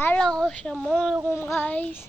Hello, আসসালামু আলাইকুম guys.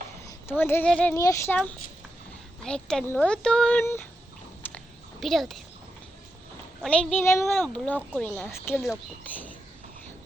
তোমাদের যেটা নিয়ে আসলাম আরেকটা নতুন ভিডিওতে। অনেকদিন আমি কোনো ব্লগ করি না, আজকে ব্লগ করতেছি।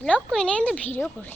ব্লগ করি না কিন্তু ভিডিও করি।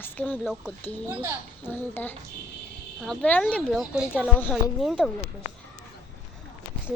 আজকে আমি ব্লগ করতেছি। ভাবলাম যে ব্লগ করি কেন, অনেকদিন তো ব্লগ করি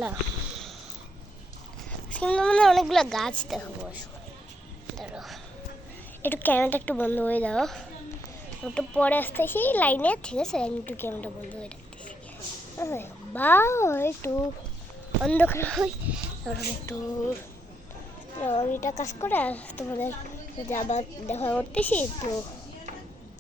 না। আজকে মানে অনেকগুলো গাছ দেখাবো। দাঁড়ো, একটু ক্যামেরাটা একটু বন্ধ হয়ে দাও। একটু পরে আসতেছি লাইনে, ঠিক আছে? আমি একটু ক্যামেরাটা বন্ধ করে রাখতেছি। বা একটু অন্ধকার হই, তখন একটু এটা কাজ করে তোমাদের আবার দেখা করতেছি। তো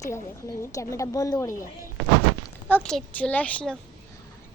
ঠিক আছে, এখন আমি ক্যামেরাটা বন্ধ করে যাই। ওকে, চলে আসলাম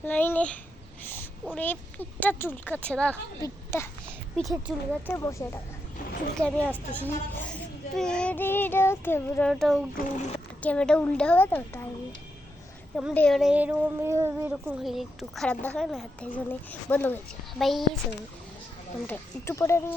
লাইনে। ওরে পিঠটা চুলকাচ্ছে না, পিঠে চুলকাচ্ছে, বসে চুলকে আমি আসতেছি। ক্যামেরাটা উল্টে হবে তো, তাই এরকম হলে একটু খারাপ দেখায় না, তাই জন্য বন্ধ হয়েছে। বাই, একটু পরে আমি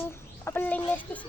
আবার লাইনে আসতেছি।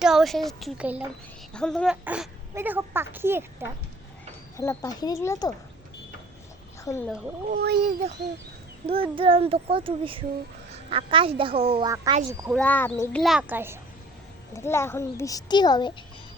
তো অবশ্যই চুলকাইলাম। এখন তোমরা ওই দেখো পাখি একটা, পাখি দেখলে তো? এখন দেখো, ওই দেখো দূর দূরান্ত কত কিছু আকাশ, দেখো আকাশ ঘোরা, মেঘলা আকাশ। দেখলে এখন বৃষ্টি হবে।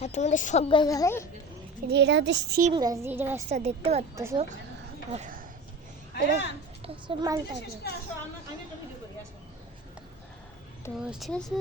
আর তোমাদের সব গাছ দেখায় যে এটা হচ্ছে সিম গাছ, যে গাছটা দেখতে পাচ্ছ। আর এটা হচ্ছে মালটা গাছ। তো ঠিক আছে,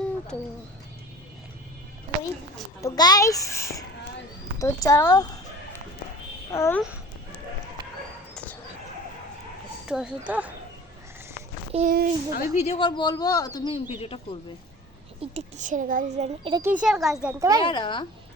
তো গাইস, তো চলো একটু আসো তো। আমি ভিডিও কল বলবো, তুমি ভিডিওটা করবে। এটা কিসের গাছ জানি? এটা কিসের গাছ জানতে পারি?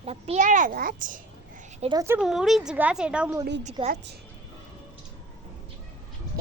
এটা পেয়ারা গাছ। এটা হচ্ছে মরিচ গাছ, এটাও মরিচ গাছ।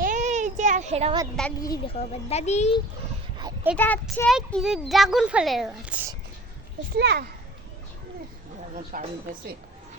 এই যে এটা আমার দাদি, দেখো আমার দাদি। এটা হচ্ছে কি যে ড্রাগন ফলের গাছ, বুঝলা?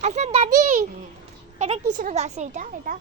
আচ্ছা দাদি, এটা কিসের গাছ? এটা এটা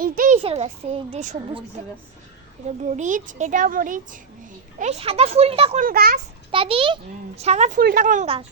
এইটাই কিসের গাছ? এই যে সবুজ, এটা মরিচ, এটাও মরিচ। এই সাদা ফুলটা কোন গাছ দাদি? সাদা ফুলটা কোন গাছ?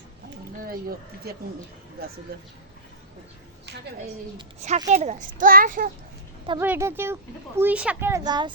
শাকের গাছ। তো আসো, তারপর এটা হচ্ছে পুঁই শাকের গাছ।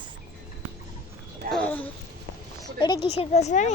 এটা কিসের গাছ জানি?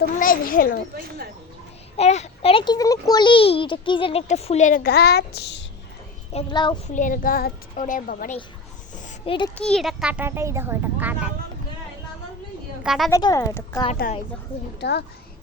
তোমরাই দেখে নাও। এটা কি জানি কলি, এটা কি জানি একটা ফুলের গাছ। এগুলাও ফুলের গাছ। ওরে বাবারে, এটা কি? এটা কাঁটাটাই দেখো, এটা কাঁটা, কাঁটা দেখো, এটা কাঁটা। দেখো এটা,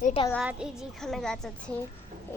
এটা গাছ। এই যে এখানে গাছ আছে,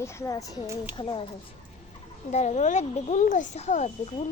এইখানে আছে, এইখানে গাছ আছে। দাঁড়ানো মানে বেগুন গাছ, দেখো বেগুন,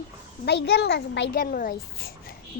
বাইগান গাছ, বাইগান গাছ,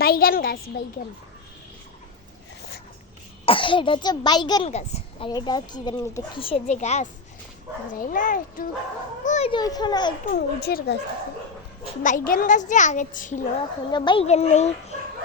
বাইগান গাছ, বাইগান। এটা হচ্ছে বাইগান গাছ। আর এটা কি জানি, এটা কিসের যে গাছ যাই না একটু। ওই যে ওইখানে একটু মরিচের গাছ আছে। বাইগান গাছ যে আগে ছিল, এখন তো বাইগান নেই,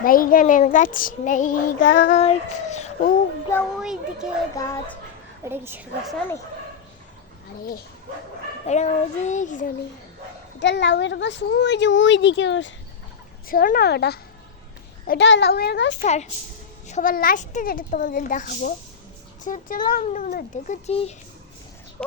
বাইগানের গাছ নেই। গাছ ওই দিকে গাছ। এটা কিসের গাছ জানি? আরে এটা ওই যে কি জানি, এটা লাউয়ের গাছ। ওই যে ওই দিকে ছিল না, ওটা এটা লাউয়ের গাছ। আর সবার লাস্টে যেটা তোমাদের দেখাবো, চলো আমি তোমাদের দেখেছি।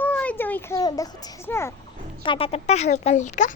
ওই যে ওইখানে দেখাচ্ছে না, কাটা কাটা হালকা হালকা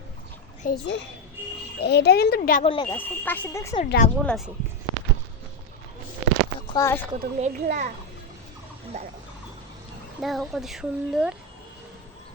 হয়েছে। এটা কিন্তু ড্রাগনের গাছ। পাশে দেখছো ড্রাগন আছে। আকাশ কত মেঘলা, দেখো কত সুন্দর।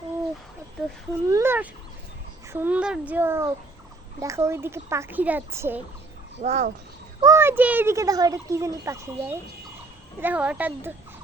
ও কত সুন্দর সৌন্দর্য। দেখো ওইদিকে পাখি যাচ্ছে। ওয়াও, ওই যে এইদিকে দেখো, এটা কি জানি পাখি যায়। দেখো ওটা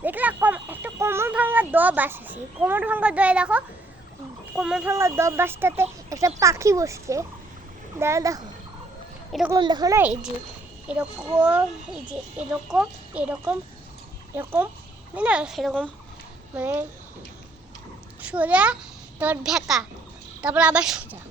দেখলে একটা কোমর ভাঙা দব আসছে। কোমর ভাঙা দয়ে দেখো, কোমর ভাঙা দব বাসটাতে একটা পাখি বসছে। দেখো এরকম, দেখো না, এই যে এরকম, এই যে এরকম এরকম এরকম না, সেরকম মানে সোজা, তারপর ভেকা, তারপর আবার সোজা।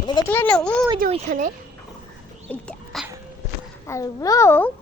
এটা দেখলে না, ওই যে ওইখানে ওইটা। আর লোক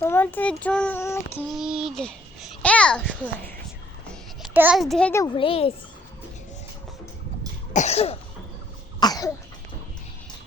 তোমাদের জন্য কি একটা গাছ দেখে ভুলে গেছি।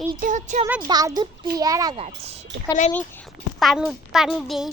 এইটা হচ্ছে আমার দাদুর পেয়ারা গাছ। এখানে আমি পানি দিই,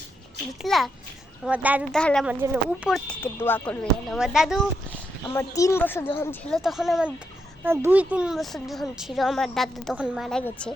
বুঝলা? আমার দাদু তাহলে আমার জন্য উপর থেকে আজকে দোয়া করবে। আমার দাদু আমার 3 বছর যখন ছিল তখন আমার 2-3 বছর যখন ছিল আমার দাদু তখন মারা গেছে।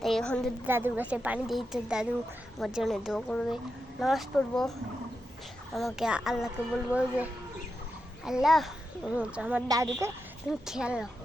তাই এখন যদি দাদুর কাছে পানি দিই তো দাদু আমার জন্য দোয়া করবে, নামাজ পড়বো, আমাকে আল্লাহকে বলবো যে আল্লাহ আমার দাদুকে তুমি খেয়াল রাখো,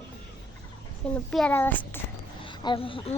যেন পেয়ারা গাছটা, আর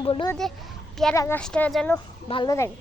বলবো যে পেয়ারা গাছটা যেন ভালো থাকে,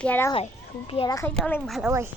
পেয়ারা হয়, পেয়ারা খাইতে অনেক ভালোবাসি।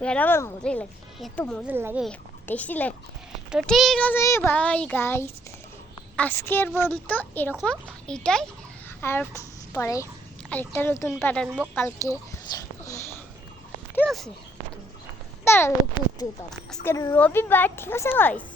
পেয়ারা আমার মজাই লাগে, এত মজা লাগে, টেস্টি লাগে। তো ঠিক আছে বাই গাইস, আজকের পর্যন্ত এরকম এটাই, আর পরে আরেকটা নতুন পার্ট আনবো কালকে, ঠিক আছে? দাঁড়ান একটু আজকে রবিবার, ঠিক আছে গাইস?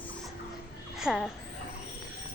হ্যাঁ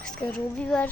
আজকে রবিবার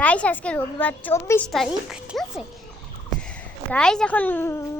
গাইস, আজকে রবিবার 24 তারিখ, ঠিক আছে গাইস? এখন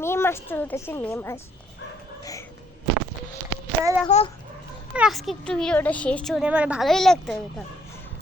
মে মাস চলতেছে, মে মাস। তাহলে দেখো, আর আজকে একটু ভিডিওটা শেষ হলে আমার ভালোই লাগতো।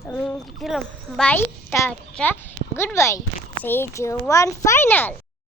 আমি গেলাম, বাই, টাটা, গুড বাই, সে 1 ফাইনাল।